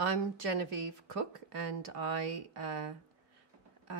I'm Genevieve Cook, and I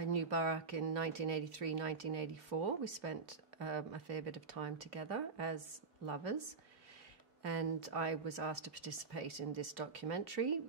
knew Barack in 1983, 1984. We spent a fair bit of time together as lovers, and I was asked to participate in this documentary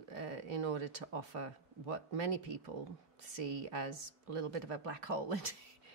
in order to offer what many people see as a little bit of a black hole in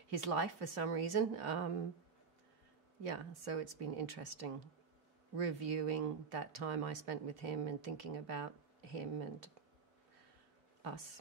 his life for some reason. Yeah, so it's been interesting reviewing that time I spent with him and thinking about him and us.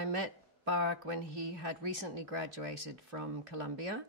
I met Barack when he had recently graduated from Columbia.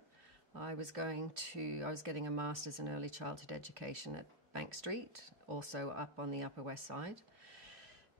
I was getting a master's in early childhood education at Bank Street, also up on the Upper West Side,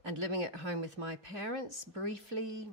and living at home with my parents briefly,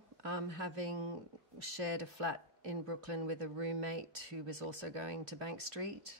having shared a flat in Brooklyn with a roommate who was also going to Bank Street.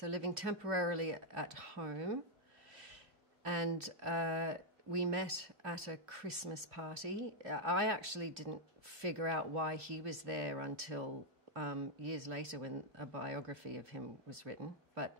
So living temporarily at home, and we met at a Christmas party. I actually didn't figure out why he was there until years later when a biography of him was written, but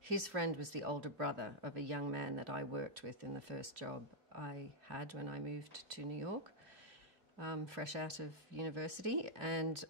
his friend was the older brother of a young man that I worked with in the first job I had when I moved to New York, fresh out of university, and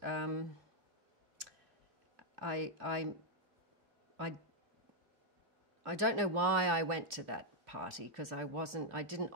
I don't know why I went to that party, because I didn't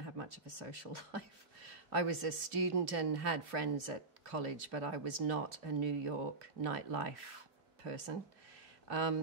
have much of a social life. I was a student and had friends at college, but I was not a New York nightlife person.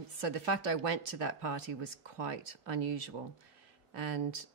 So the fact I went to that party was quite unusual. And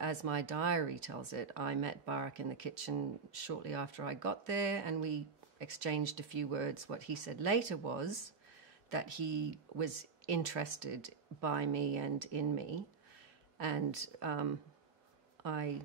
as my diary tells it, I met Barack in the kitchen shortly after I got there, and we exchanged a few words. What he said later was that he was interested by me and in me, and I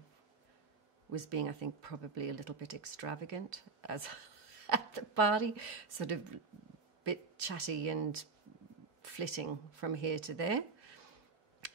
was being, I think, probably a little bit extravagant as at the party, sort of a bit chatty and flitting from here to there,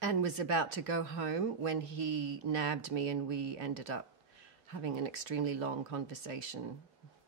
and was about to go home when he nabbed me, and we ended up having an extremely long conversation,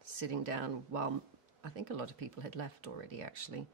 sitting down while I think a lot of people had left already, actually.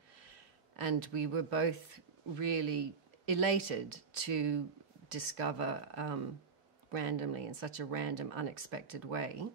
And we were both really elated to discover randomly, in such a random, unexpected way,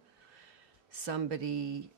somebody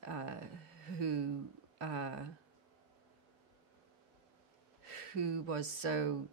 who was so...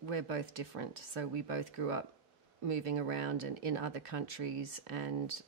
we're both different, so we both grew up moving around and in other countries, and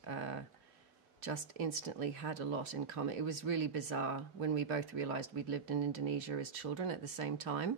just instantly had a lot in common. It was really bizarre when we both realized we'd lived in Indonesia as children at the same time.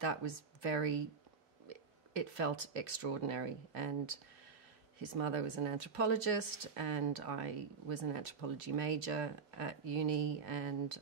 That was it felt extraordinary. And his mother was an anthropologist, and I was an anthropology major at uni, and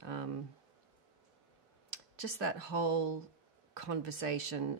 just that whole conversation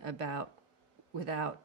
without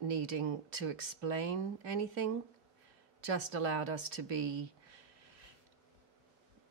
needing to explain anything, just allowed us to be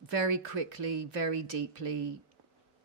very quickly, very deeply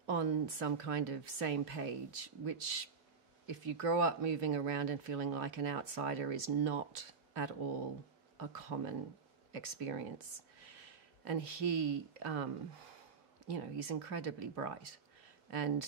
on some kind of same page, which, if you grow up moving around and feeling like an outsider, is not at all a common experience. And he, he's incredibly bright, and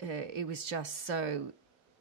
it was just so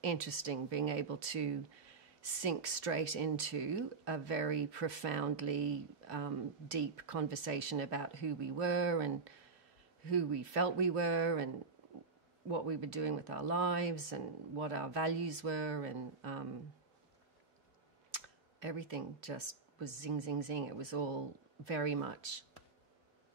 interesting being able to sink straight into a very profoundly deep conversation about who we were and who we felt we were and what we were doing with our lives and what our values were, and everything just was zing, zing, zing. It was all very much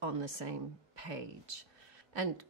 on the same page. And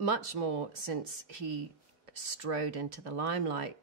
much more since he strode into the limelight,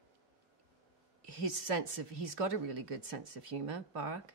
he's got a really good sense of humor, Barack.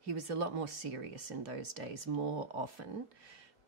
He was a lot more serious in those days, more often,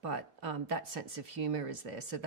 but that sense of humor is there. So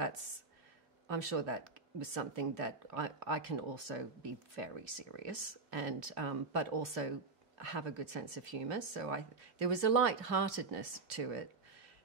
I'm sure that was something that I can also be very serious, and but also have a good sense of humor. So there was a lightheartedness to it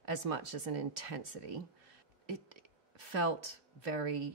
as much as an intensity. It felt very...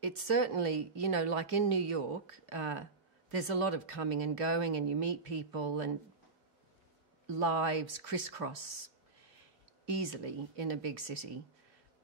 It's certainly, like in New York, there's a lot of coming and going, and you meet people, and lives crisscross easily in a big city,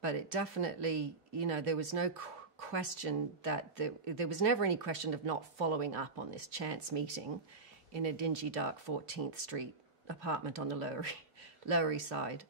but it definitely, you know, there was no question that there was never any question of not following up on this chance meeting in a dingy, dark 14th Street apartment on the Lower East Side.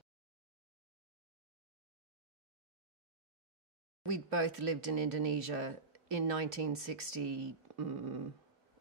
We'd both lived in Indonesia in 1960,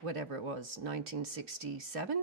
whatever it was, 1967.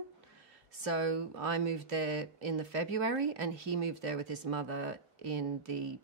So I moved there in the February, and he moved there with his mother in the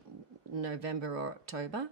November or October.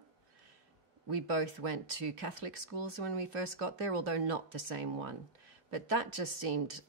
We both went to Catholic schools when we first got there, although not the same one. But that just seemed,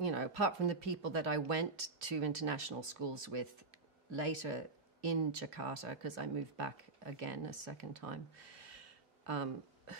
you know, apart from the people that I went to international schools with later in Jakarta, because I moved back again a second time,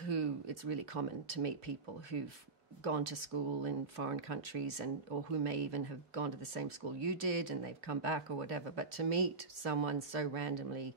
who it's really common to meet people who've gone to school in foreign countries or who may even have gone to the same school you did and they've come back or whatever. But to meet someone so randomly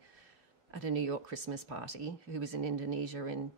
at a New York Christmas party who was in Indonesia in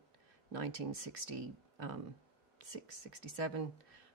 1966, 67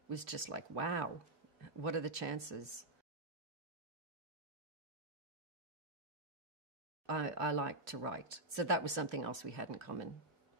was just like, wow, what are the chances? I like to write. So that was something else we had in common.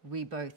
We both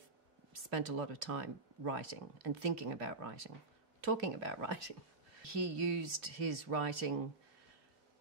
spent a lot of time writing and thinking about writing, talking about writing. He used his writing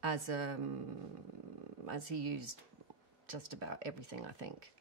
as he used just about everything, I think,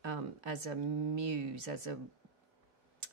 as a muse, as a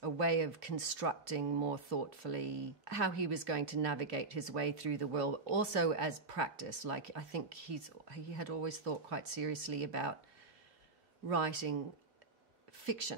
way of constructing more thoughtfully how he was going to navigate his way through the world, also as practice. Like, I think he had always thought quite seriously about writing fiction,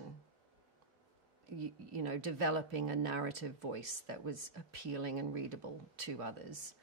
you know, developing a narrative voice that was appealing and readable to others.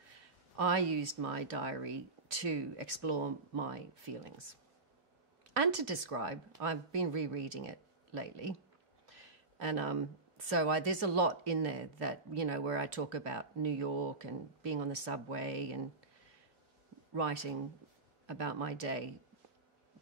I used my diary to explore my feelings and to describe. I've been rereading it lately. And so there's a lot in there that, you know, where I talk about New York and being on the subway and writing about my day.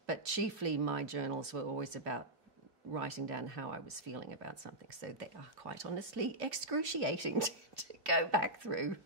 But chiefly my journals were always about writing down how I was feeling about something. So they are quite honestly excruciating to go back through.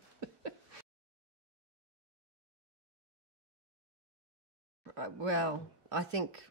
Well, I think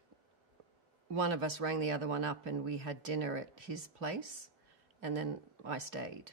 one of us rang the other one up and we had dinner at his place, and then I stayed,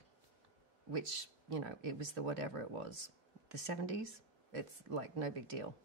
which, you know, it was the whatever it was, the 70s. It's like no big deal.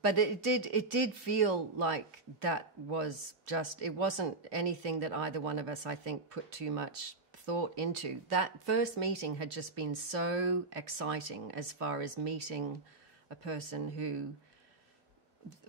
But it did feel like that was just, it wasn't anything that either one of us, I think, put too much thought into. That first meeting had just been so exciting as far as meeting a person who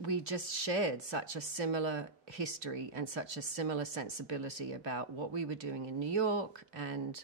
we just shared such a similar history and such a similar sensibility about what we were doing in New York and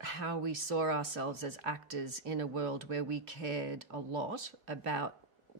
how we saw ourselves as actors in a world where we cared a lot about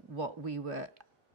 what we were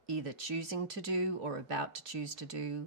either choosing to do or about to choose to do.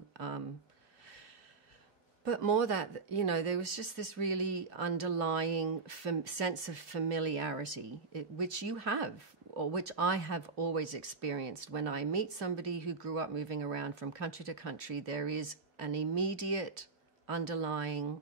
But more that, you know, there was just this really underlying sense of familiarity, which you have, or which I have always experienced. When I meet somebody who grew up moving around from country to country, there is an immediate underlying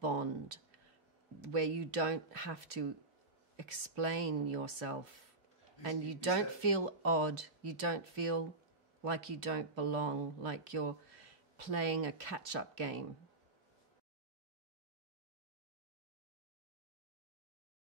bond where you don't have to explain yourself and you don't feel odd. You don't feel like you don't belong, like you're playing a catch-up game.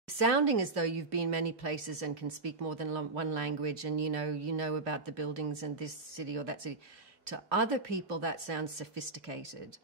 Sounding as though you've been many places and can speak more than one language, and you know about the buildings in this city or that city. To other people, that sounds sophisticated.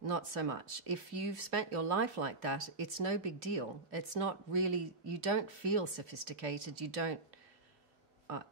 Not so much. If you've spent your life like that, it's no big deal. It's not really, you don't feel sophisticated. You don't,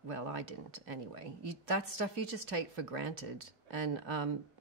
well, I didn't anyway. That stuff you just take for granted. And,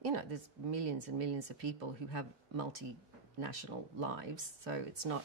you know, there's millions and millions of people who have multinational lives, so it's not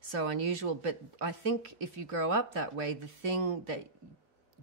so unusual. But I think if you grow up that way, the thing that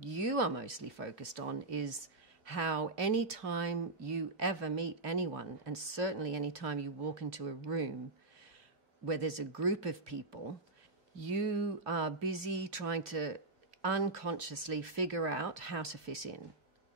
you are mostly focused on is how any time you ever meet anyone, and certainly any time you walk into a room where there's a group of people, you are busy trying to unconsciously figure out how to fit in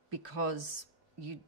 because you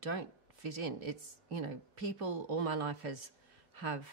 don't fit in. It's, you know, people all my life have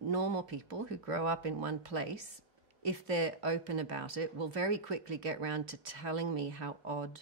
normal people who grow up in one place, if they're open about it, will very quickly get round to telling me how odd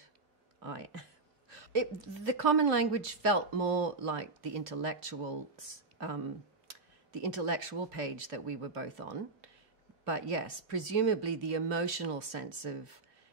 I am. The common language felt more like the intellectual page that we were both on. But yes, presumably the emotional sense of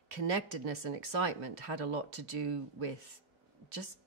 connectedness and excitement had a lot to do with just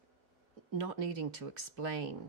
not needing to explain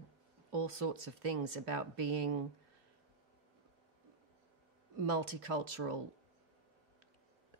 all sorts of things about being multicultural,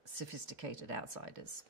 sophisticated outsiders,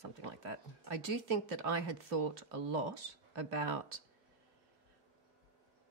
something like that. I do think that I had thought a lot about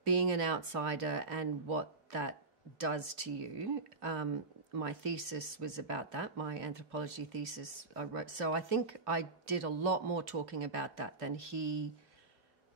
being an outsider and what that does to you. My thesis was about that, my anthropology thesis I wrote. So I think I did a lot more talking about that than he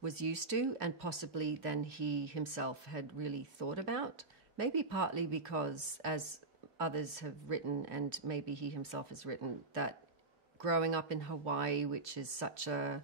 was used to, and possibly than he himself had really thought about. Maybe partly because, as others have written, and maybe he himself has written, that growing up in Hawaii, which is such a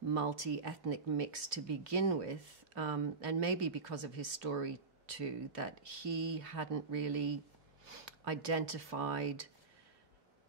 multi-ethnic mix to begin with, and maybe because of his story too, that he hadn't really identified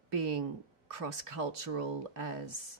being cross-cultural as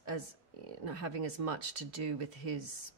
having as much to do with his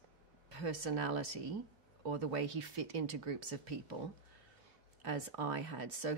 personality or the way he fit into groups of people as I had. So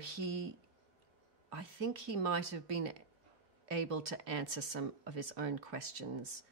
I think he might have been able to answer some of his own questions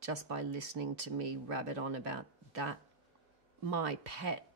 just by listening to me rabbit on about that, my pet,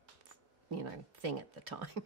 thing at the time.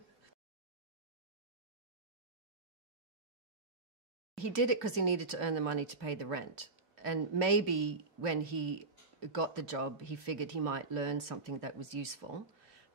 He did it because he needed to earn the money to pay the rent. And maybe when he got the job, he figured he might learn something that was useful.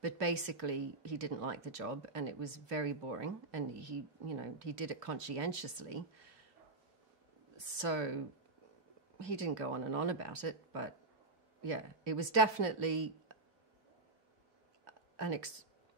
But basically, he didn't like the job, and it was very boring. And he did it conscientiously. So he didn't go on and on about it. But yeah, it was definitely an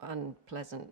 unpleasant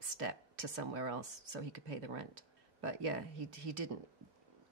step to somewhere else so he could pay the rent. But yeah, he didn't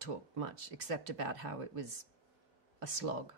talk much except about how it was a slog,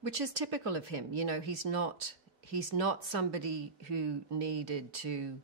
which is typical of him. He's not somebody who needed to,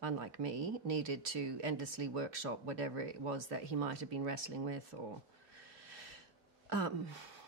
unlike me, needed to endlessly workshop whatever it was that he might have been wrestling with or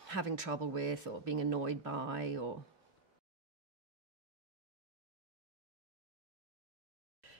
having trouble with or being annoyed by or...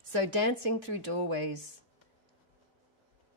So Dancing Through Doorways,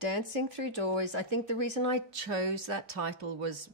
I think the reason I chose that title was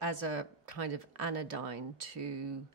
as a kind of anodyne to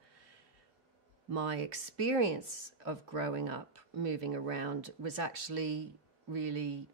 my experience of growing up, moving around, was actually really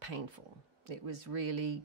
painful. It was really,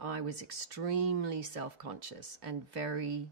I was extremely self-conscious and very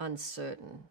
uncertain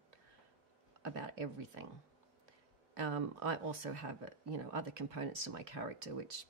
about everything. I also have, other components to my character which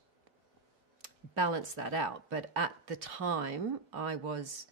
balance that out. But at the time, I was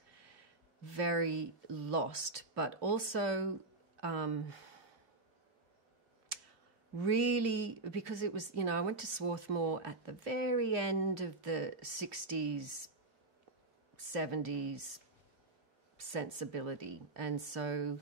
very lost, but also really, because it was, I went to Swarthmore at the very end of the 60s, 70s sensibility. And so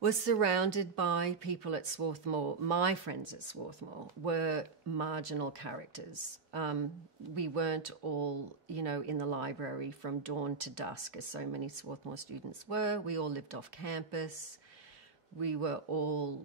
was surrounded by people at Swarthmore. My friends at Swarthmore were marginal characters. We weren't all, in the library from dawn to dusk, as so many Swarthmore students were. We all lived off campus. We were all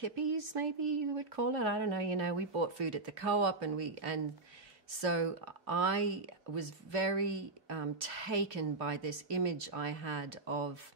hippies, maybe you would call it. I don't know. We bought food at the co-op, and so I was very taken by this image I had of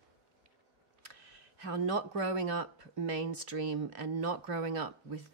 how not growing up mainstream and not growing up with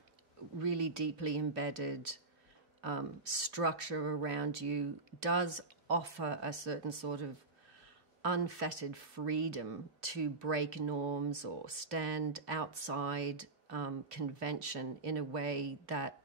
really deeply embedded structure around you does offer a certain sort of unfettered freedom to break norms or stand outside convention in a way that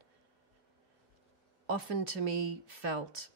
often to me felt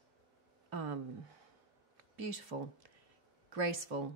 beautiful, graceful.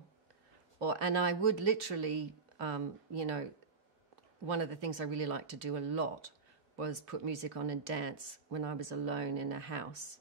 And I would literally, one of the things I really liked to do a lot was put music on and dance when I was alone in a house.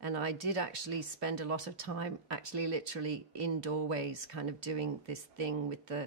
And I did actually spend a lot of time actually literally in doorways kind of doing this thing with the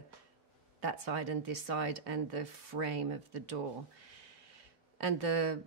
that side and this side, and the frame of the door. And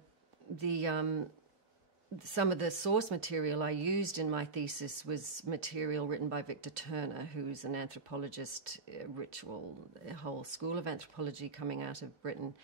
some of the source material I used in my thesis was material written by Victor Turner, who's an anthropologist, a whole school of anthropology coming out of Britain,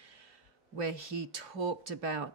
where he talked about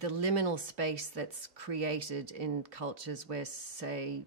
the liminal space that's created in cultures where, say,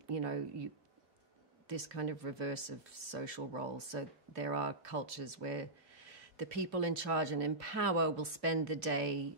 this kind of reverse of social roles. So there are cultures where the people in charge and in power will spend the day,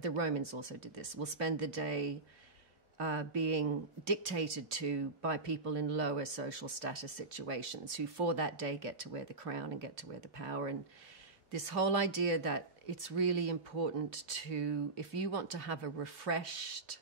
the Romans also did this, will spend the day being dictated to by people in lower social status situations who for that day get to wear the crown and get to wear the power. And this whole idea that it's really important to, if you want to have a refreshed,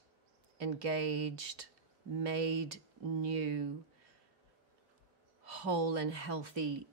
engaged, made new, whole and healthy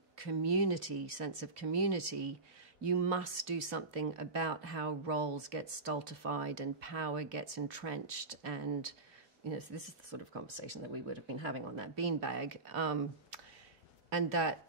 sense of community, you must do something about how roles get stultified and power gets entrenched. And, so this is the sort of conversation that we would have been having on that beanbag. And that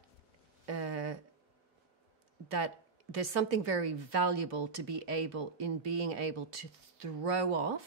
there's something very valuable to being able to throw off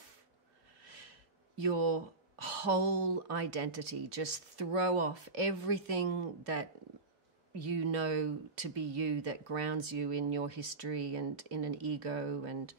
your whole identity, just throw off everything that you know to be you, that grounds you in your history and in an ego, and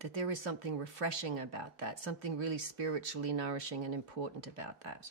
that there is something refreshing about that, something really spiritually nourishing and important about that.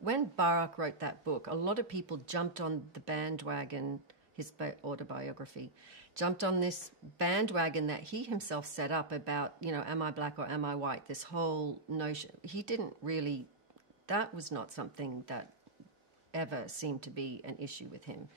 When Barak wrote that book, a lot of people jumped on the bandwagon, his autobiography, jumped on this bandwagon that he himself set up about, am I black or am I white? This whole notion. He didn't really, that was not something that ever seemed to be an issue with him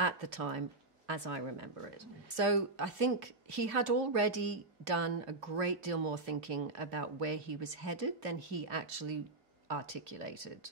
at the time, as I remember it. So I think he had already done a great deal more thinking about where he was headed than he actually articulated.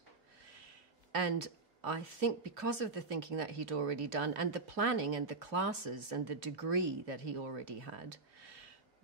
And I think because of the thinking that he'd already done and the planning and the classes and the degree that he already had,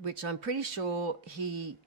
which I'm pretty sure he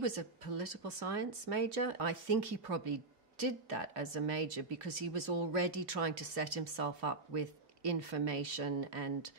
was a political science major. I think he probably did that as a major because he was already trying to set himself up with information and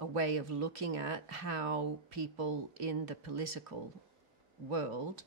a way of looking at how people in the political world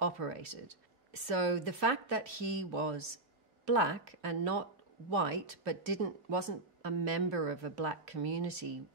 operated. So the fact that he was black and not white, but wasn't a member of a black community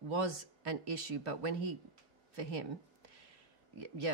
was an issue. But for him,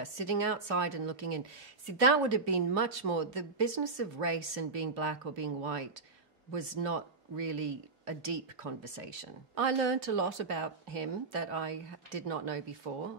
sitting outside and looking in, see, that would have been much more, the business of race and being black or being white was not really a deep conversation. I learned a lot about him that I did not know before,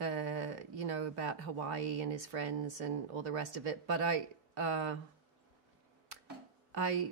about Hawaii and his friends and all the rest of it. But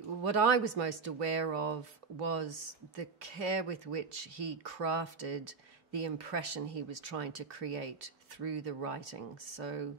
what I was most aware of was the care with which he crafted the impression he was trying to create through the writing. So,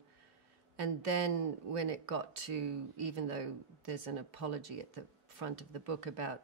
and then when it got to, even though there's an apology at the front of the book about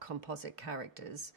composite characters,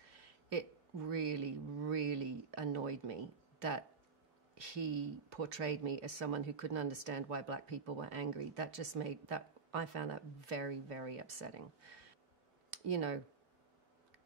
it really, really annoyed me that he portrayed me as someone who couldn't understand why black people were angry. That just I found that very, very upsetting.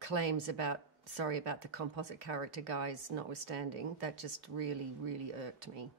Claims about the composite character guys notwithstanding, that just really, really irked me.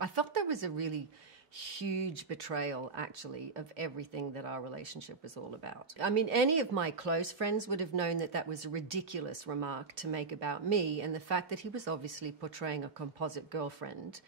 I felt that was a really huge betrayal, actually, of everything that our relationship was all about. I mean, any of my close friends would have known that that was a ridiculous remark to make about me, and the fact that he was obviously portraying a composite girlfriend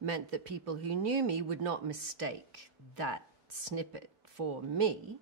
meant that people who knew me would not mistake that snippet for me.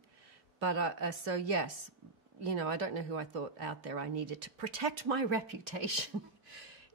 But so yes, I don't know who I thought out there I needed to protect my reputation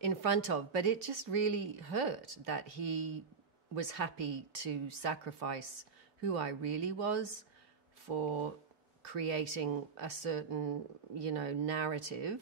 in front of, but it just really hurt that he was happy to sacrifice who I really was for creating a certain, narrative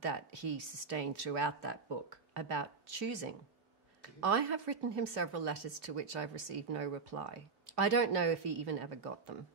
that he sustained throughout that book about choosing. I have written him several letters to which I've received no reply. I don't know if he even ever got them.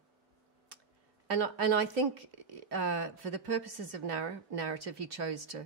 And I think for the purposes of narrative, he chose to,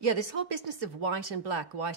this whole business of white and black. I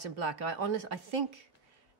think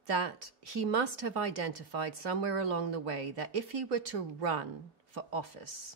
that he must have identified somewhere along the way that if he were to run for office,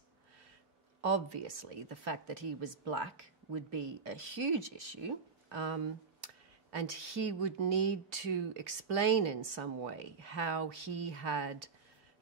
obviously the fact that he was black would be a huge issue, and he would need to explain in some way how he had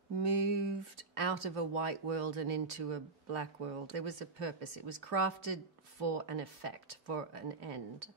moved out of a white world and into a black world. There was a purpose. It was crafted for an effect, for an end.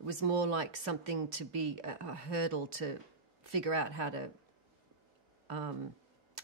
It was more like something to be a hurdle to figure out how to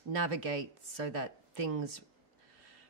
navigate so that things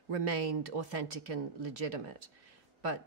remained authentic and legitimate. But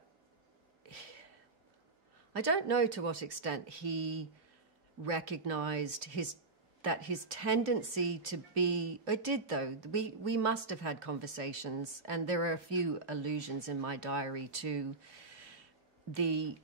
I don't know to what extent he recognized that his tendency to be, it did though, we must have had conversations, and there are a few allusions in my diary to the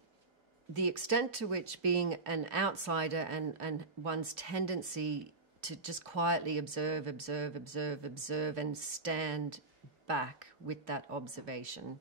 extent to which being an outsider and one's tendency to just quietly observe and stand back with that observation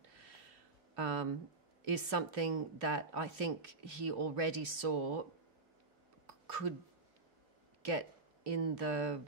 is something that I think he already saw could get in the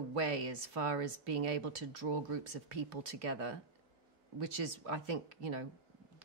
way as far as being able to draw groups of people together, which is, I think,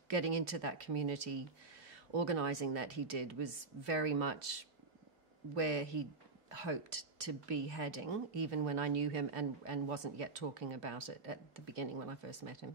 getting into that community organizing that he did was very much where he hoped to be heading, even when I knew him and wasn't yet talking about it at the beginning when I first met him.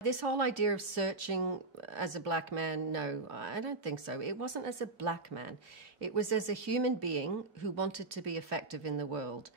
This whole idea of searching as a black man, no, I don't think so. It wasn't as a black man. It was as a human being who wanted to be effective in the world.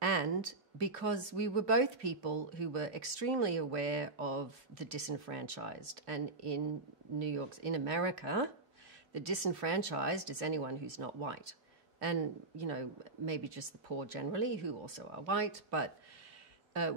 And because we were both people who were extremely aware of the disenfranchised. And in New York, in America, the disenfranchised is anyone who's not white. And, maybe just the poor generally, who also are white. But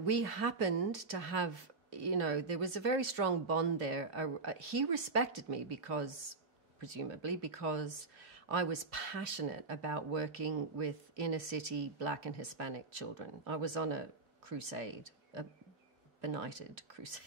we happened to have, there was a very strong bond there. He respected me presumably because I was passionate about working with inner city black and Hispanic children. I was on a crusade, a benighted crusade.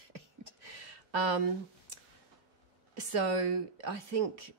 So I think,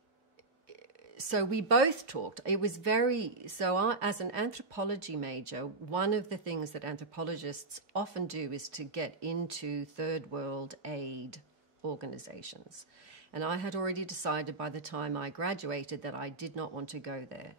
so we both talked. It was as an anthropology major, one of the things that anthropologists often do is to get into third world aid organizations. And I had already decided by the time I graduated that I did not want to go there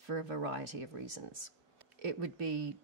for a variety of reasons. It would be,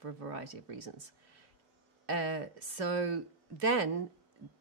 for a variety of reasons. So then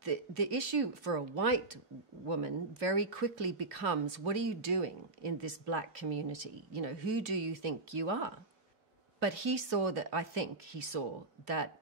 the issue for a white woman very quickly becomes, what are you doing in this black community? Who do you think you are? But I think he saw that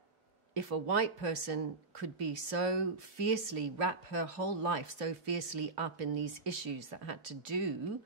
if a white person could be so fiercely, wrap her whole life so fiercely up in these issues that had to do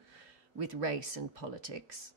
with race and politics,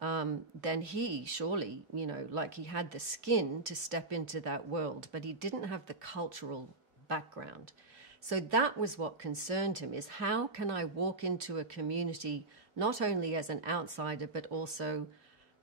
then he surely, he had the skin to step into that world, but he didn't have the cultural background. So that was what concerned him, is how can I walk into a community not only as an outsider, but also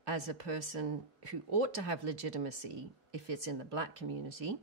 as a person who ought to have legitimacy if it's in the black community,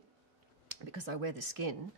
because I wear the skin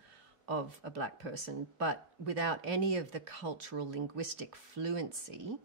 of a black person, but without any of the cultural linguistic fluency.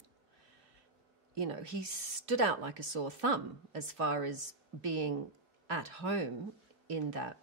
He stood out like a sore thumb as far as being at home in that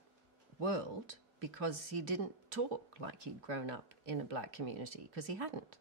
world, because he didn't talk like he'd grown up in a black community, because he hadn't.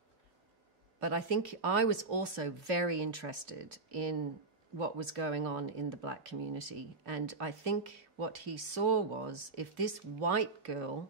But I think I was also very interested in what was going on in the black community. And I think what he saw was, if this white girl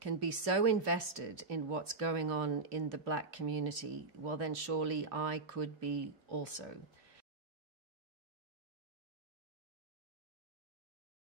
can be so invested in what's going on in the black community, well, then surely I could be also.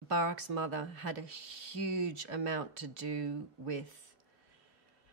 Barack's mother had a huge amount to do with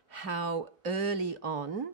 how early on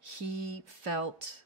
he felt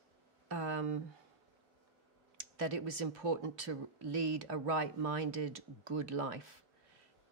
that it was important to lead a right-minded, good life.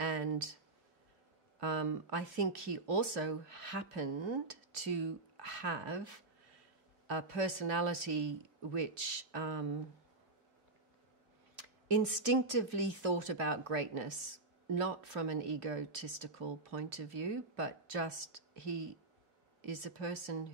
And I think he also happened to have a personality which instinctively thought about greatness, not from an egotistical point of view, but just he is a person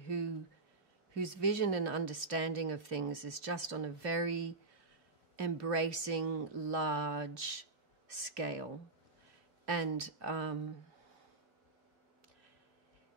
whose vision and understanding of things is just on a very embracing, large scale. And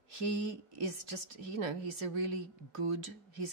he is just, you know, he's a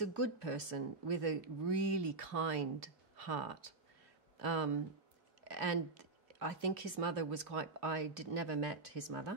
good person with a really kind heart. And I think his mother was never met his mother.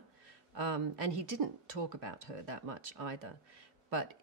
And he didn't talk about her that much either. But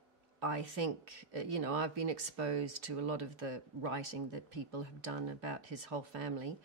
I think, you know, I've been exposed to a lot of the writing that people have done about his whole family.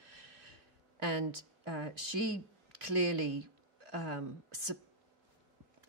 And she clearly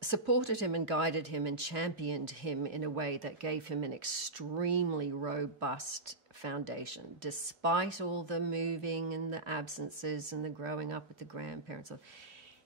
supported him and guided him and championed him in a way that gave him an extremely robust foundation, despite all the moving and the absences and the growing up with the grandparents.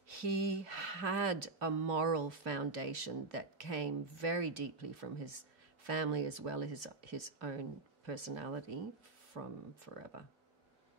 He had a moral foundation that came very deeply from his family as well as his own personality from forever.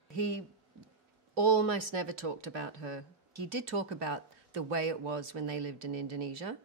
He almost never talked about her. He did talk about the way it was when they lived in Indonesia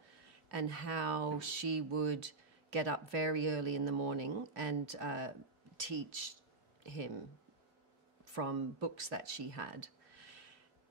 and how she would get up very early in the morning and teach him from books that she had.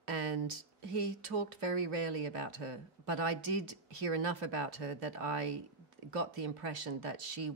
And he talked very rarely about her, but I did hear enough about her that I got the impression that she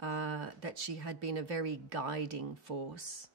had been a very guiding force.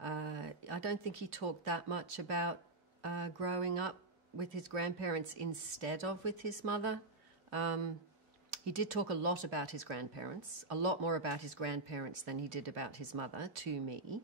I don't think he talked that much about growing up with his grandparents instead of with his mother. He did talk a lot about his grandparents, a lot more about his grandparents than he did about his mother to me.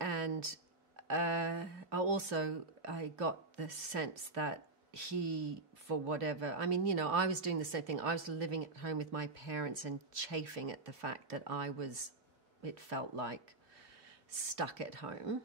And I got the sense that he, for whatever, I mean, you know, I was doing the same thing. I was living at home with my parents and chafing at the fact that it felt like, stuck at home,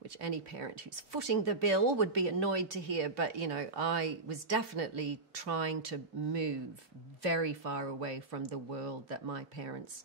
which any parent who's footing the bill would be annoyed to hear. But, you know, I was definitely trying to move very far away from the world that my parents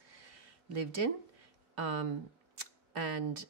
lived in. And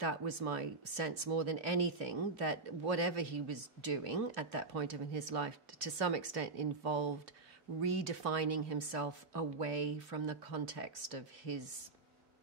that was my sense more than anything, that whatever he was doing at that point in his life, to some extent involved redefining himself away from the context of his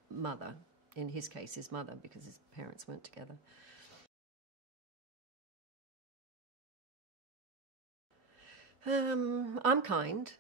mother. In his case, his mother, because his parents weren't together. I'm kind,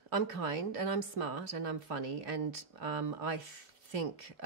and I'm smart, and I'm funny, and I think...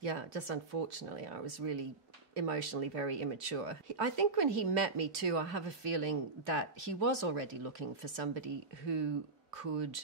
yeah, just unfortunately, I was really emotionally very immature. I think when he met me too, I have a feeling that he was already looking for somebody who could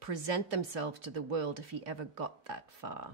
present themselves to the world if he ever got that far.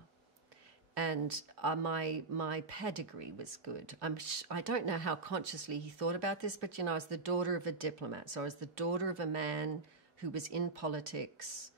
And my pedigree was good. I don't know how consciously he thought about this, but, you know, I was the daughter of a diplomat. So I was the daughter of a man who was in politics,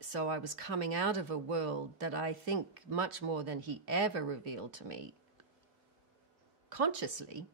so I was coming out of a world that I think much more than he ever revealed to me consciously.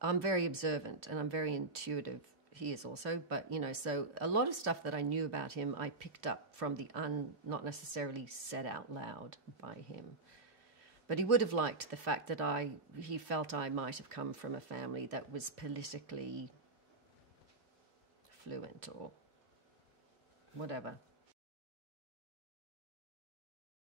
I'm very observant and I'm very intuitive. He is also, but, you know, so a lot of stuff that I knew about him, I picked up from not necessarily said out loud by him. But he would have liked the fact that he felt I might have come from a family that was politically fluent or whatever.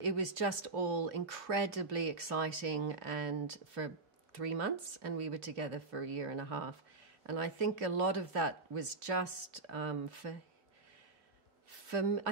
It was just all incredibly exciting, and for 3 months, and we were together for a year and a half. And I think a lot of that was just I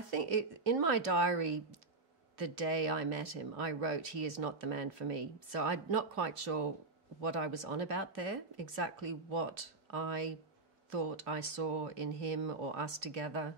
think in my diary, the day I met him, I wrote, "He is not the man for me." So I'm not quite sure what I was on about there, exactly what I thought I saw in him or us together,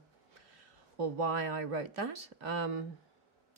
or why I wrote that.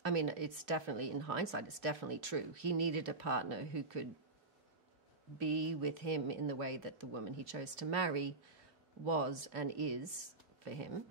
I mean, it's definitely, in hindsight, it's definitely true. He needed a partner who could be with him in the way that the woman he chose to marry was and is for him.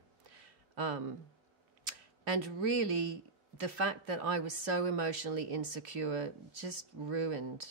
And really, the fact that I was so emotionally insecure just ruined.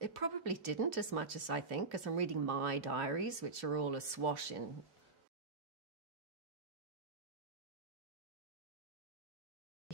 It probably didn't as much as I think, because I'm reading my diaries, which are all a swash in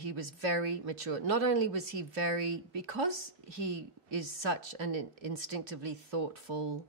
He was very mature. Not only was he very, because he is such an instinctively thoughtful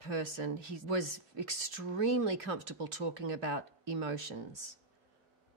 person, he was extremely comfortable talking about emotions.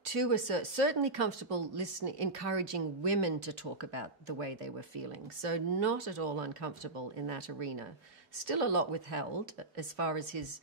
Certainly comfortable listening, encouraging women to talk about the way they were feeling. So not at all uncomfortable in that arena. Still a lot withheld as far as his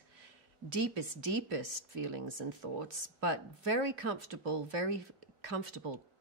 deepest feelings and thoughts, but very comfortable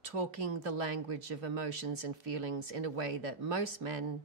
talking the language of emotions and feelings in a way that most men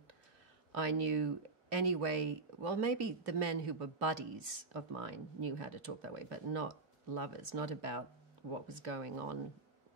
I knew anyway, well, maybe the men who were buddies of mine knew how to talk that way, but not lovers, not about what was going on,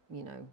you know,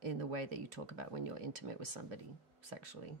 in the way that you talk about when you're intimate with somebody sexually.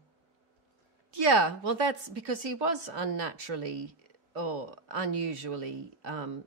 Yeah, well, that's because he was unnaturally or unusually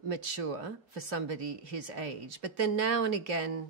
mature for somebody his age. But then now and again,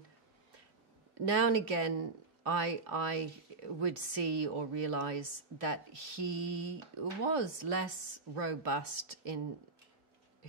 I would see or realize that he was less robust in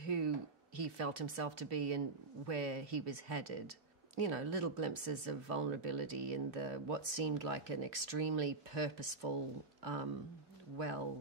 who he felt himself to be and where he was headed. You know, little glimpses of vulnerability in what seemed like an extremely purposeful, well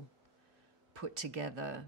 put together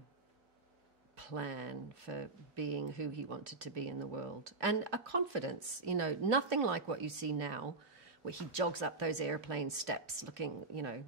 plan for being who he wanted to be in the world. And a confidence, you know, nothing like what you see now, where he jogs up those airplane steps looking, you know,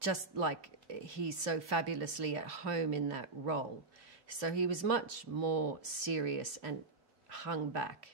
just like he's so fabulously at home in that role. So he was much more serious and hung back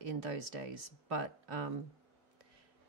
in those days, but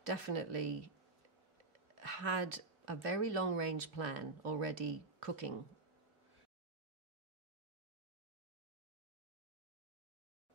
definitely had a very long-range plan already cooking.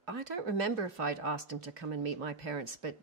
I don't remember if I'd asked him to come and meet my parents, but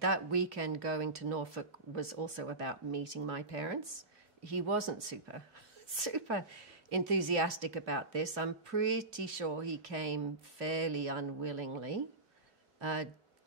that weekend going to Norfolk was also about meeting my parents. He wasn't super enthusiastic about this. I'm pretty sure he came fairly unwillingly,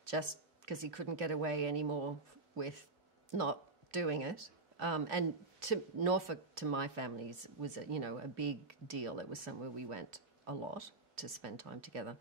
just because he couldn't get away anymore with not doing it. And to Norfolk, to my family, was a big deal. It was somewhere we went a lot to spend time together.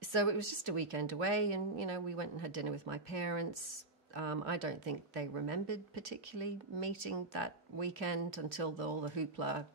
So it was just a weekend away, and, you know, we went and had dinner with my parents. I don't think they remembered particularly meeting that weekend until all the hoopla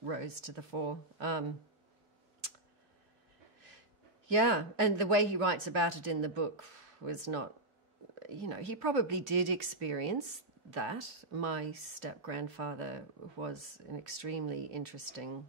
rose to the fore. Yeah, and the way he writes about it in the book was not, you know, he probably did experience that. My step-grandfather was an extremely interesting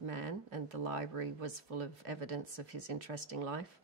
man, and the library was full of evidence of his interesting life.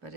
But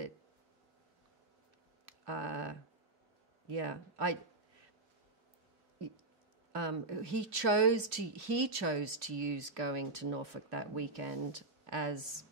he chose to use going to Norfolk that weekend as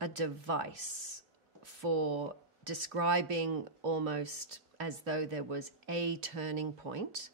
a device for describing, almost as though there was a turning point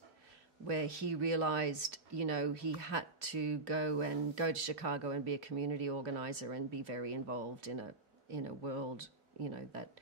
where he realized, you know, he had to go to Chicago and be a community organizer and be very involved in a world, you know, that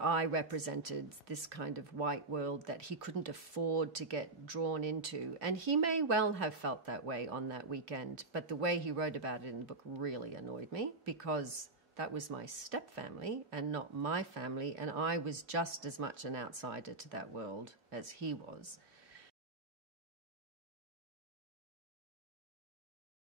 I represented this kind of white world that he couldn't afford to get drawn into. And he may well have felt that way on that weekend, but the way he wrote about it in the book really annoyed me, because that was my stepfamily and not my family, and I was just as much an outsider to that world as he was.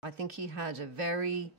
I think he had a very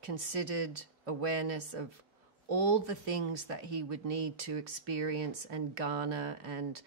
considered awareness of all the things that he would need to experience and garner and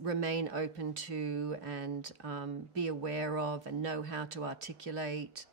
remain open to and be aware of and know how to articulate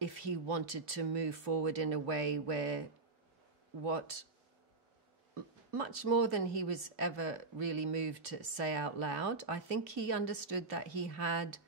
if he wanted to move forward in a way where much more than he was ever really moved to say out loud, I think he understood that he had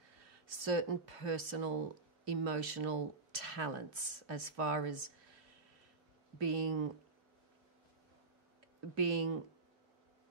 certain personal emotional talents as far as being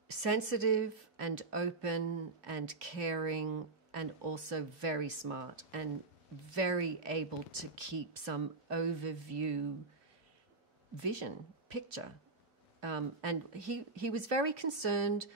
sensitive and open and caring, and also very smart and very able to keep some overview picture. And he was very concerned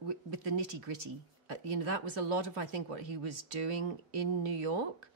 with the nitty-gritty You know, that was a lot of, I think, what he was doing in New York,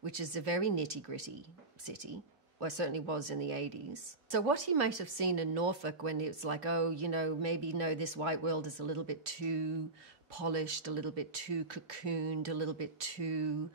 which is a very nitty-gritty city. Well, it certainly was in the 80s. So what he might have seen in Norfolk when it's like, oh, you know, maybe, no, this white world is a little bit too polished, a little bit too cocooned, a little bit too,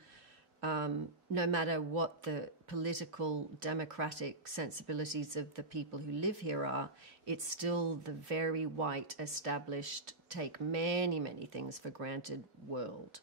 no matter what the political democratic sensibilities of the people who live here are, it's still the very white, established, take many, many things for granted world.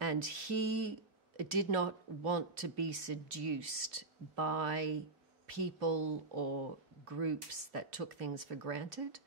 And he did not want to be seduced by people or groups that took things for granted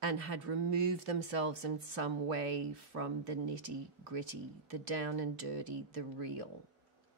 and had removed themselves in some way from the nitty-gritty, the down and dirty, the real,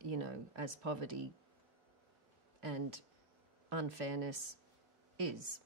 you know, as poverty and unfairness is,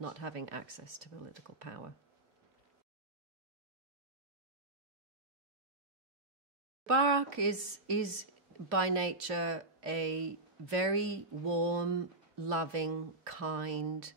not having access to political power. Barack is by nature a very warm, loving, kind,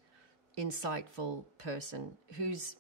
insightful person who's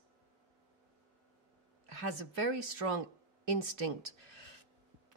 has a very strong instinct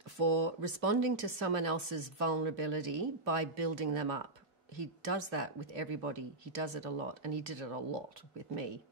for responding to someone else's vulnerability by building them up. He does that with everybody. He does it a lot, and he did it a lot with me.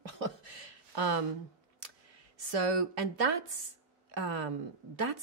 So, and that's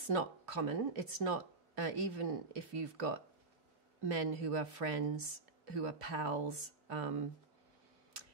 not common. It's not, even if you've got men who are friends, who are pals,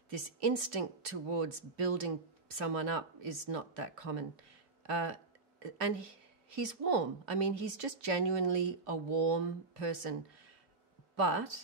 this instinct towards building someone up is not that common. And he's warm. I mean, he's just genuinely a warm person. But,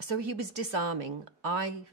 so he was disarming. I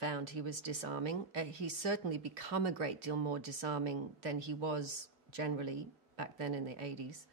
found he was disarming. He's certainly become a great deal more disarming than he was generally back then in the 80s.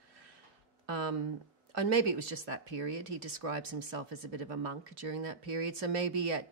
And maybe it was just that period. He describes himself as a bit of a monk during that period. So maybe at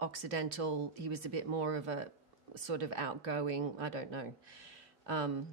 Occidental, he was a bit more of a sort of outgoing, I don't know. And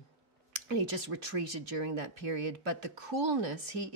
he just retreated during that period. But the coolness, he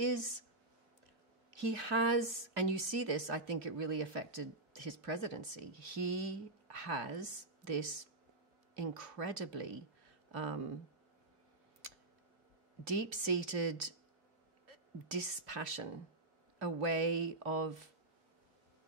has, and you see this, I think it really affected his presidency. He has this incredibly deep-seated dispassion, a way of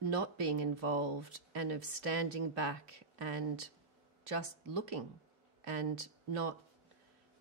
not being involved and of standing back and just looking and not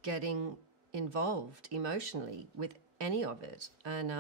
getting involved emotionally with any of it. And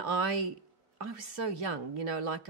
I was so young, you know, like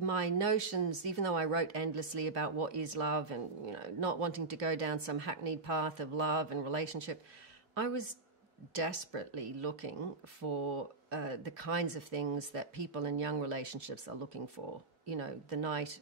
my notions, even though I wrote endlessly about what is love and, you know, not wanting to go down some hackneyed path of love and relationship, I was desperately looking for the kinds of things that people in young relationships are looking for. You know, the knight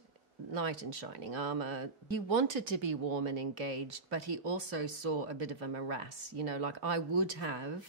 in shining armor. He wanted to be warm and engaged, but he also saw a bit of a morass. You know, like I would have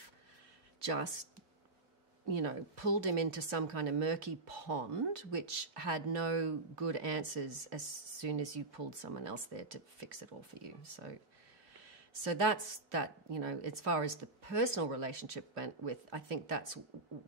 just, you know, pulled him into some kind of murky pond, which had no good answers as soon as you pulled someone else there to fix it all for you. So that's that, you know, as far as the personal relationship went with, I think that's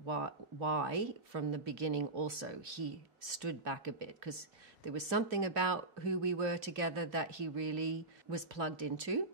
why from the beginning also he stood back a bit, because there was something about who we were together that he really was plugged into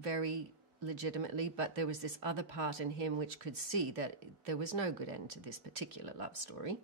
very legitimately, but there was this other part in him which could see that there was no good end to this particular love story.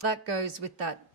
That goes with that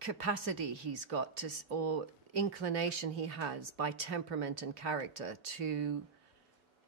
capacity he's got to, or inclination he has by temperament and character, to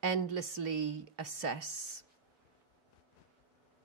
endlessly assess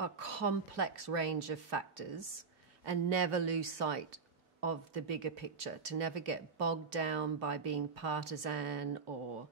a complex range of factors and never lose sight of the bigger picture, to never get bogged down by being partisan or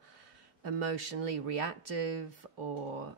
emotionally reactive or,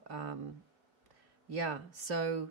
so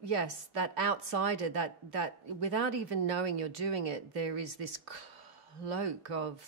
yes, that outsider, that without even knowing you're doing it, there is this cloak of,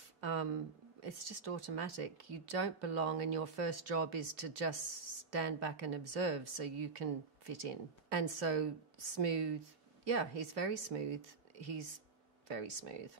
it's just automatic. You don't belong, and your first job is to just stand back and observe so you can fit in. And so smooth, yeah, he's very smooth. He's very smooth.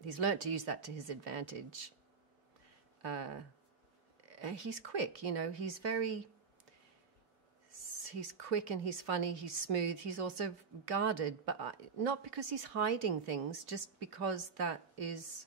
He's learnt to use that to his advantage. He's quick, you know, he's he's quick and he's funny, he's smooth, he's also guarded, but not because he's hiding things, just because that is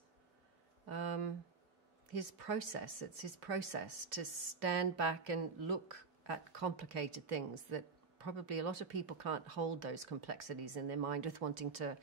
his process. It's his process to stand back and look at complicated things that probably a lot of people can't hold those complexities in their mind with wanting to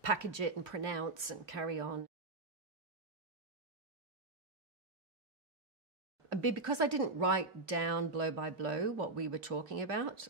package it and pronounce and carry on. Because I didn't write down blow by blow what we were talking about,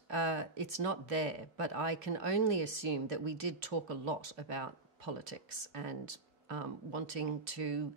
it's not there, but I can only assume that we did talk a lot about politics and wanting to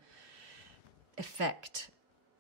effect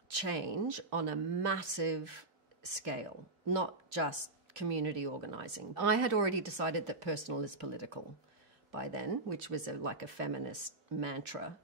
change on a massive scale, not just community organizing. I had already decided that personal is political by then, which was like a feminist mantra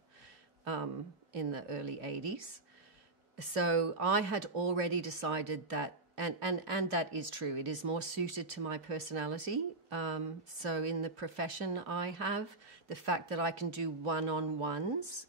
in the early 80s. So I had already decided that, and that is true, it is more suited to my personality. So in the profession I have, the fact that I can do one-on-ones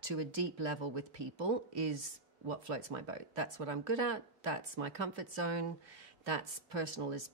to a deep level with people is what floats my boat. That's what I'm good at. That's my comfort zone. That's personal is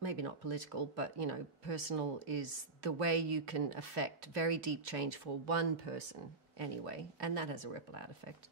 maybe not political, but, you know, personal is the way you can affect very deep change for one person anyway, and that has a ripple out effect.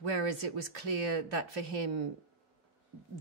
Whereas it was clear that for him,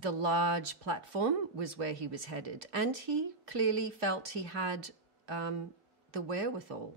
the large platform was where he was headed. And he clearly felt he had the wherewithal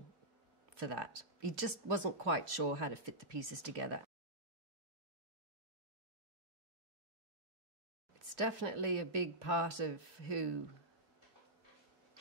for that. He just wasn't quite sure how to fit the pieces together. It's definitely a big part of who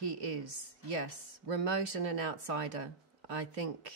he is. Yes, remote and an outsider. I think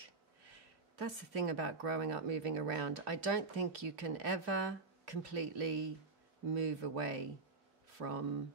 that's the thing about growing up, moving around. I don't think you can ever completely move away from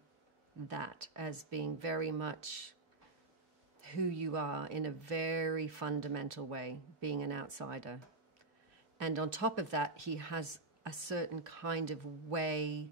that as being very much who you are in a very fundamental way, being an outsider. And on top of that, he has a certain kind of way,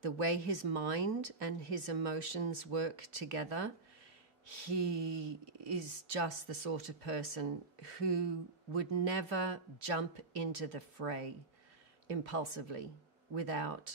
the way his mind and his emotions work together. He is just the sort of person who would never jump into the fray impulsively without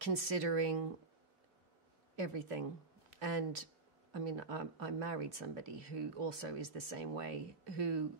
considering everything. And I mean, I married somebody who also is the same way, who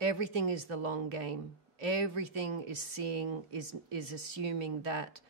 everything is the long game. Everything is assuming that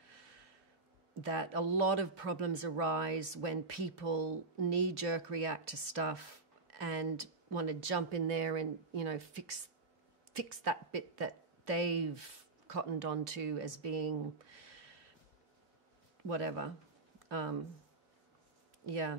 a lot of problems arise when people knee-jerk react to stuff and want to jump in there and, you know, fix that bit that they've cottoned onto as being whatever. Yeah,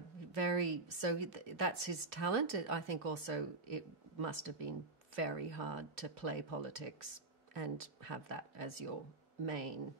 so that's his talent. I think also it must have been very hard to play politics and have that as your main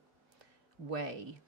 way.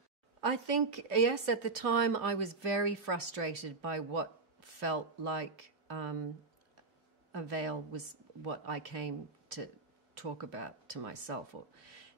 I think, yes, at the time I was very frustrated by what felt like a veil was what I came to talk about to myself or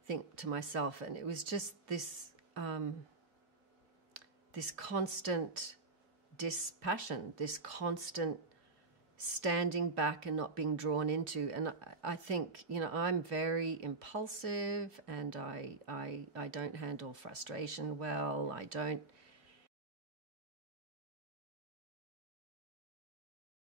think to myself. And it was just this this constant dispassion, this constant standing back and not being drawn into. And I think, you know, I'm very impulsive and I don't handle frustration well.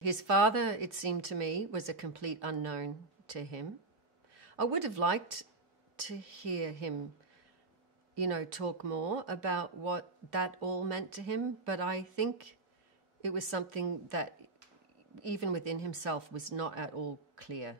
His father, it seemed to me, was a complete unknown to him. I would have liked to hear him, you know, talk more about what that all meant to him, but I think it was something that even within himself was not at all clear.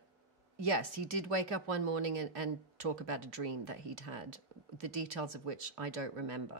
Yes, he did wake up one morning and talk about a dream that he'd had, the details of which I don't remember.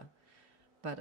But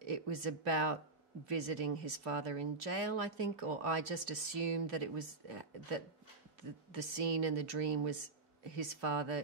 it was about visiting his father in jail, I think, or I just assumed that it was that the scene in the dream was his father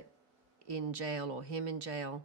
in jail or him in jail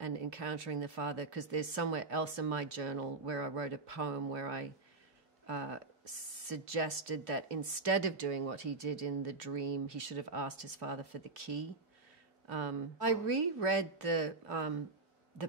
and encountering the father, because there's somewhere else in my journal where I wrote a poem where I suggested that instead of doing what he did in the dream, he should have asked his father for the key. I reread the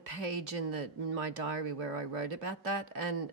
page in my diary where I wrote about that, and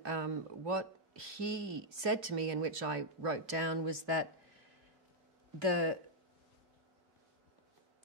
what he said to me, and which I wrote down, was that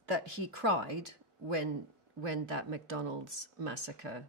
that he cried when when that McDonald's massacre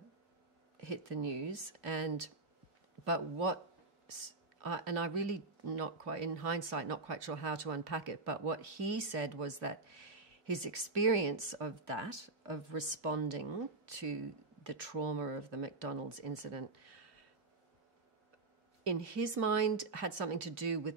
hit the news. And I really not quite, in hindsight, not quite sure how to unpack it, but what he said was that his experience of that, of responding to the trauma of the McDonald's incident, in his mind had something to do with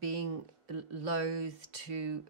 being loath to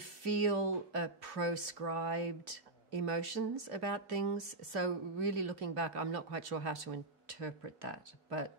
feel proscribed emotions about things. So really looking back, I'm not quite sure how to interpret that, but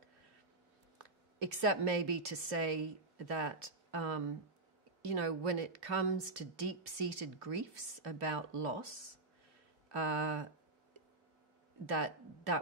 except maybe to say that, when it comes to deep-seated griefs about loss, that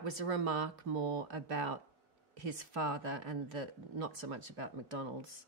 was a remark more about his father and not so much about McDonald's,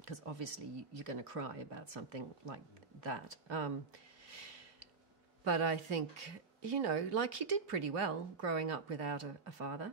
because obviously you're going to cry about something like that. But I think, like he did pretty well growing up without a father,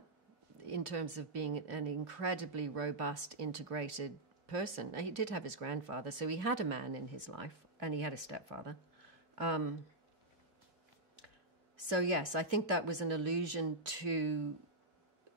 in terms of being an incredibly robust, integrated person. He did have his grandfather, so he had a man in his life, and he had a stepfather. So yes, I think that was an allusion to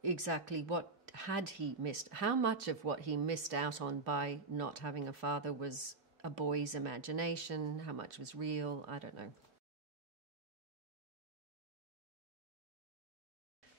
exactly what had he missed, how much of what he missed out on by not having a father was a boy's imagination, how much was real, I don't know.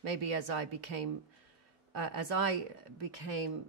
Maybe as I became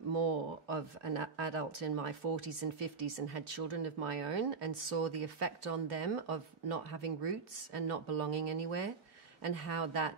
more of an adult in my 40s and 50s and had children of my own and saw the effect on them of not having roots and not belonging anywhere, and how that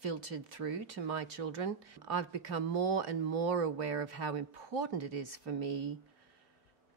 filtered through to my children, I've become more and more aware of how important it is for me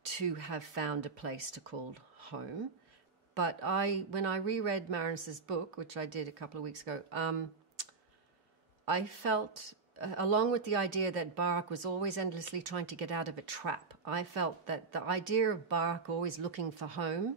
to have found a place to call home. But when I reread Marinus's book, which I did a couple of weeks ago, I felt, along with the idea that Barak was always endlessly trying to get out of a trap, I felt that the idea of Barak always looking for home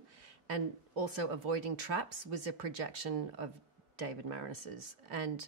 and also avoiding traps was a projection of David Marinus's. And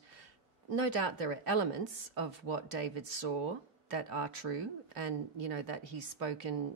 no doubt there are elements of what David saw that are true, and, that he's spoken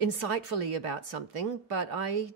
insightfully about something, but I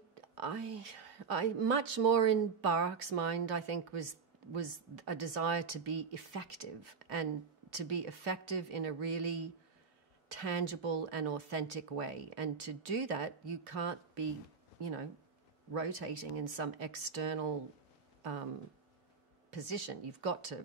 much more in Barak's mind, I think, was a desire to be effective, and to be effective in a really tangible and authentic way. And to do that, you can't be, rotating in some external position. You've got to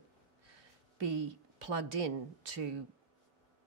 be plugged in to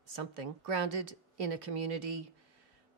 something, grounded in a community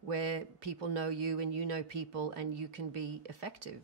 where people know you and you know people, and you can be effective.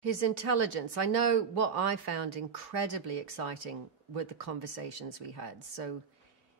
His intelligence. I know what I found incredibly exciting were the conversations we had. So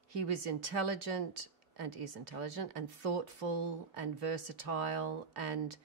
he was intelligent and is intelligent and thoughtful and versatile. And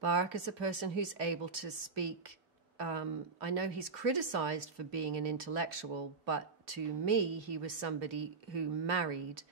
Barak is a person who's able to speak. I know he's criticized for being an intellectual, but to me, he was somebody who married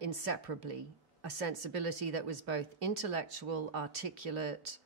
inseparably a sensibility that was both intellectual, articulate,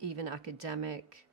even academic,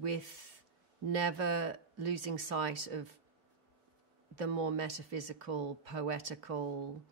with never losing sight of the more metaphysical, poetical,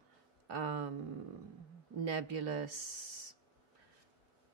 nebulous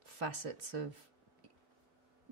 facets of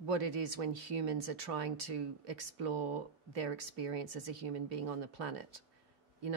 what it is when humans are trying to explore their experience as a human being on the planet. He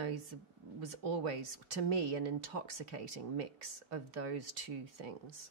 was always, to me, an intoxicating mix of those two things.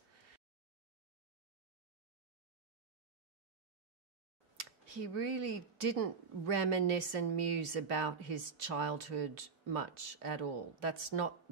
He really didn't reminisce and muse about his childhood much at all.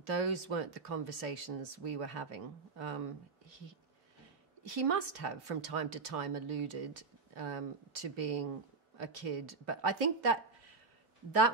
Those weren't the conversations we were having. He must have, from time to time, alluded to being a kid. But I think that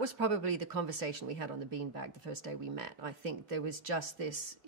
was probably the conversation we had on the beanbag the first day we met. I think there was just this,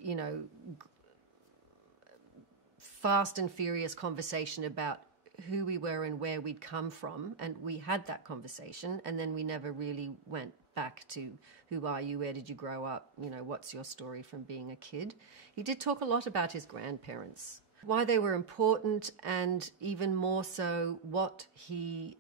fast and furious conversation about who we were and where we'd come from. And we had that conversation, and then we never really went back to who are you, where did you grow up, what's your story from being a kid. He did talk a lot about his grandparents, why they were important, and even more so what he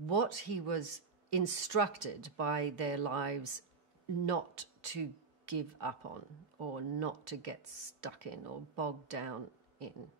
was instructed by their lives not to give up on, or not to get stuck in or bogged down in.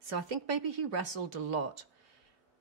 So I think maybe he wrestled a lot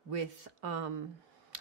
with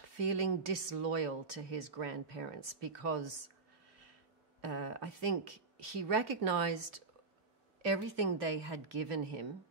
feeling disloyal to his grandparents, because I think he recognized everything they had given him,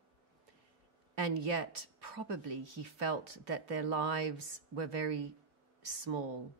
and yet probably he felt that their lives were very small.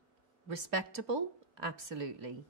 Respectable, absolutely,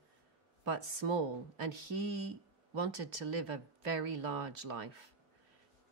but small. And he wanted to live a very large life.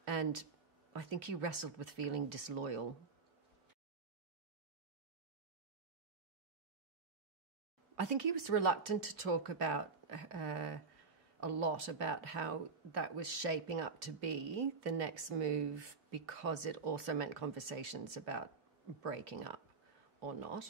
And I think he wrestled with feeling disloyal. I think he was reluctant to talk about a lot about how that was shaping up to be the next move, because it also meant conversations about breaking up or not,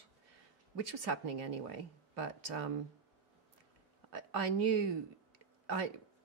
which was happening anyway. But I knew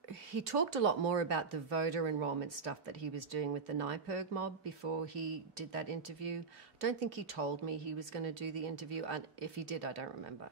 he talked a lot more about the voter enrollment stuff that he was doing with the Nyberg mob before he did that interview. I don't think he told me he was going to do the interview, and if he did, I don't remember.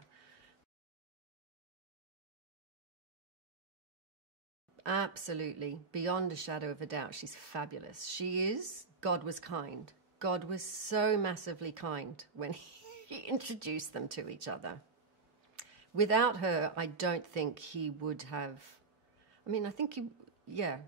Absolutely, beyond a shadow of a doubt, she's fabulous. She is. God was kind. God was so massively kind when he introduced them to each other. Without her, I don't think he would have... I mean, I think he... Yeah,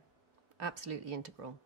absolutely integral.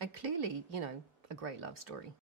And clearly, you know, a great love story.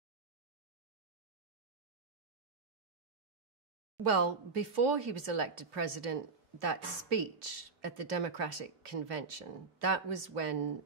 Well, before he was elected president, that speech at the Democratic Convention, that was when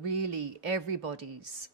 really everybody's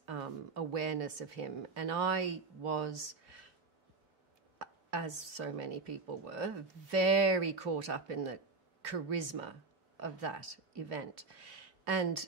awareness of him, and I was, as so many people were, very caught up in the charisma of that event, and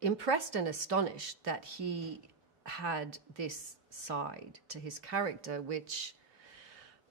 impressed and astonished that he had this side to his character, which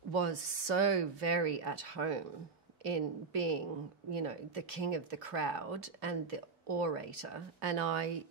was so very at home in being, you know, the king of the crowd and the orator. And I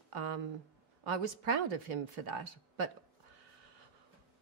was proud of him for that, but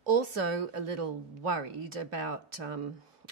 also a little worried about,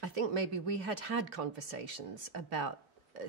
I think maybe we had had conversations about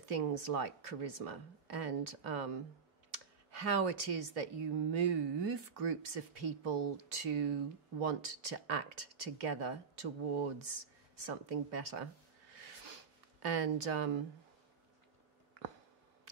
things like charisma and how it is that you move groups of people to want to act together towards something better. And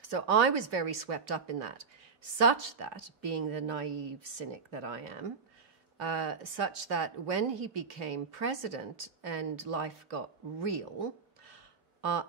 so I was very swept up in that, such that, being the naive cynic that I am, such that when he became president and life got real,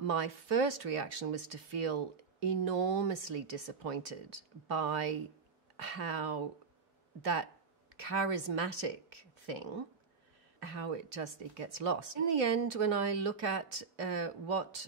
my first reaction was to feel enormously disappointed by how that charismatic thing, how it gets lost. In the end, when I look at what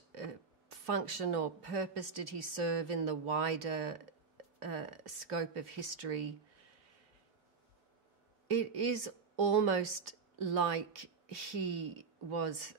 function or purpose did he serve in the wider scope of history, it is almost like he was...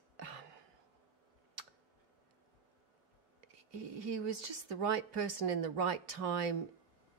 He was just the right person in the right time,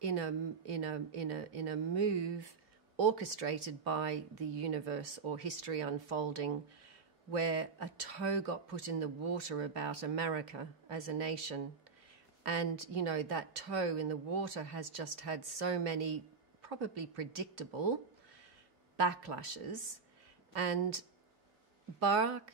in a move orchestrated by the universe or history unfolding, where a toe got put in the water about America as a nation, and you know that toe in the water has just had so many probably predictable backlashes, and Barack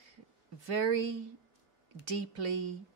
very deeply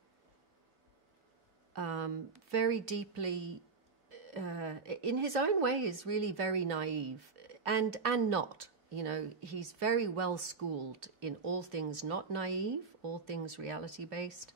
in his own way, is really very naive and not. You know, he's very well schooled in all things not naive, all things reality based.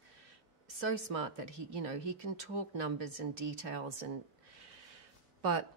So smart that he, you know, he can talk numbers and details, but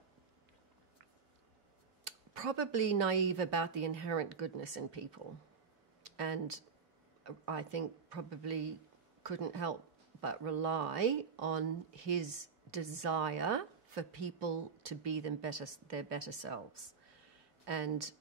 probably naive about the inherent goodness in people, and I think probably couldn't help but rely on his desire for people to be their better selves. And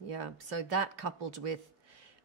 yeah, so that coupled with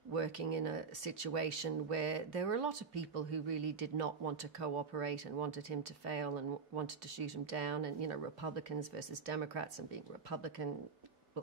working in a situation where there were a lot of people who really did not want to cooperate and wanted him to fail and wanted to shoot him down, and, you know, Republicans versus Democrats and being Republican,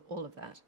all of that.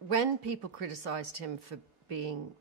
when people criticized him for being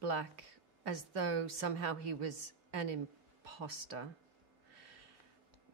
black, as though somehow he was an imposter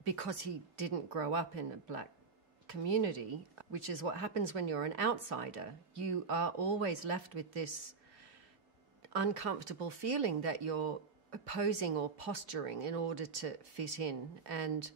because he didn't grow up in a black community, which is what happens when you're an outsider. You are always left with this uncomfortable feeling that you're posing or posturing in order to fit in. And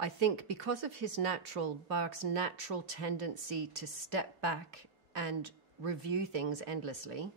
I think because of Barack's natural tendency to step back and review things endlessly,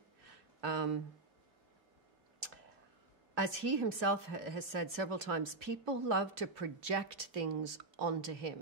as he himself has said several times, people love to project things onto him.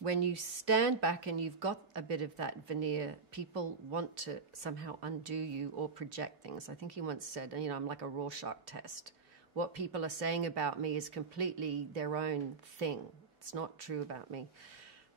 When you stand back and you've got a bit of that veneer, people want to somehow undo you or project things. I think he once said, you know, I'm like a Rorschach test. What people are saying about me is completely their own thing. It's not true about me.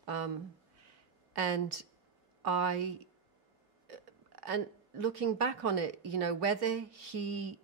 And looking back on it, you know, whether he,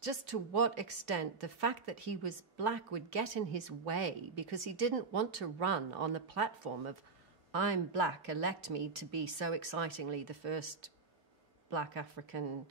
just to what extent the fact that he was black would get in his way, because he didn't want to run on the platform of, I'm black, elect me to be so excitingly the first black African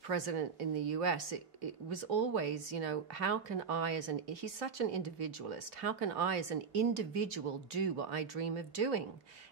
president in the US. It was always, you know, how can I he's such an individualist, how can I as an individual do what I dream of doing?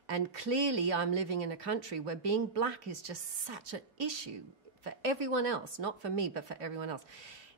And clearly I'm living in a country where being black is just such an issue for everyone else, not for me, but for everyone else.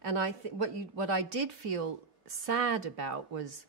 And I think what I did feel sad about was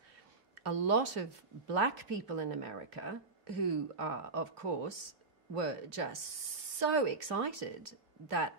a lot of black people in America who are, of course, were just so excited that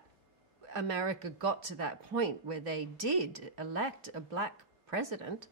America got to that point where they did elect a black president,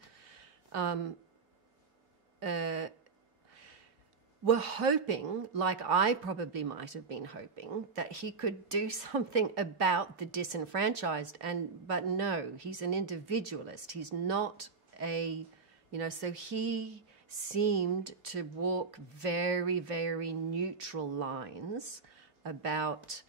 were hoping, like I probably might have been hoping, that he could do something about the disenfranchised. But no, he's an individualist. He's not so he seemed to walk very, very neutral lines about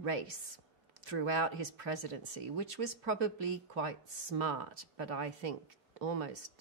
race throughout his presidency, which was probably quite smart, but I think almost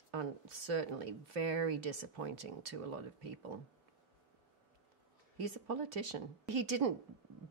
certainly very disappointing to a lot of people. He's a politician. He didn't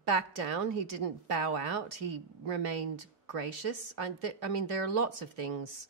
back down. He didn't bow out. He remained gracious. I mean, there are lots of things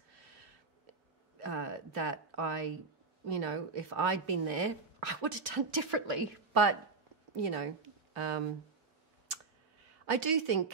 that if I'd been there, I would have done differently. But, I do think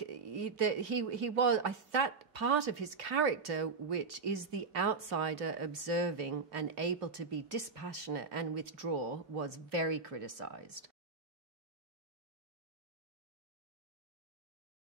that he was, that part of his character, which is the outsider observing and able to be dispassionate and withdraw, was very criticized.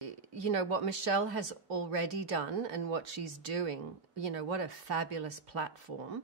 You know, what Michelle has already done and what she's doing, you know, what a fabulous platform.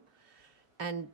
And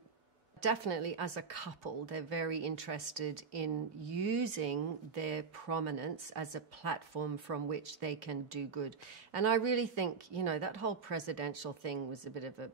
definitely as a couple, they're very interested in using their prominence as a platform from which they can do good. And I really think, you know, that whole presidential thing was a bit of a,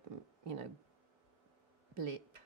blip.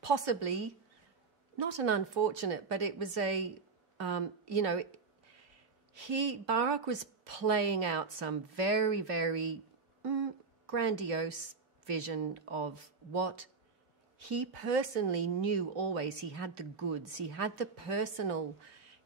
Possibly, not an unfortunate, but it was Barack was playing out some very, very grandiose vision of what he personally knew always. He had the goods. He had the personal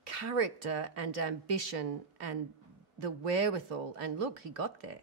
character and ambition and the wherewithal. And look, he got there.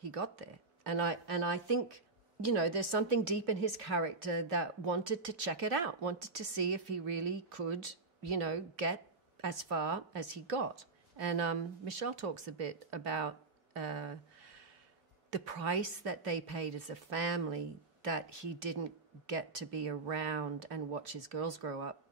He got there. And I think, you know, there's something deep in his character that wanted to check it out, wanted to see if he really could, you know, get as far as he got. And Michelle talks a bit about the price that they paid as a family, that he didn't get to be around and watch his girls grow up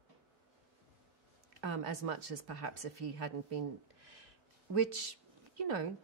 as much as perhaps if he hadn't been, which, you know,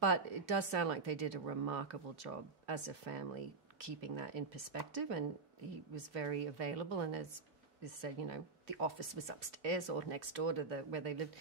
but it does sound like they did a remarkable job as a family keeping that in perspective. And he was very available, and as is said, you know, the office was upstairs or next door to where they lived.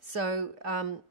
So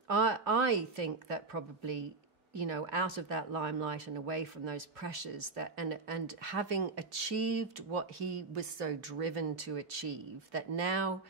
I think that probably, you know, out of that limelight and away from those pressures, that and having achieved what he was so driven to achieve, that now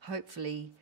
hopefully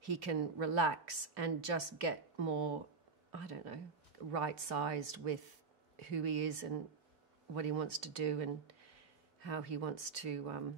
he can relax and just get more, I don't know, right-sized with who he is and what he wants to do and how he wants to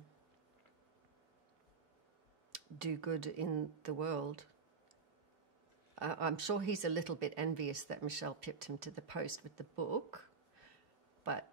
do good in the world. I'm sure he's a little bit envious that Michelle pipped him to the post with the book, but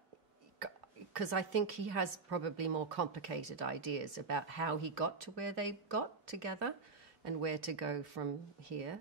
because I think he has probably more complicated ideas about how he got to where they got together and where to go from here.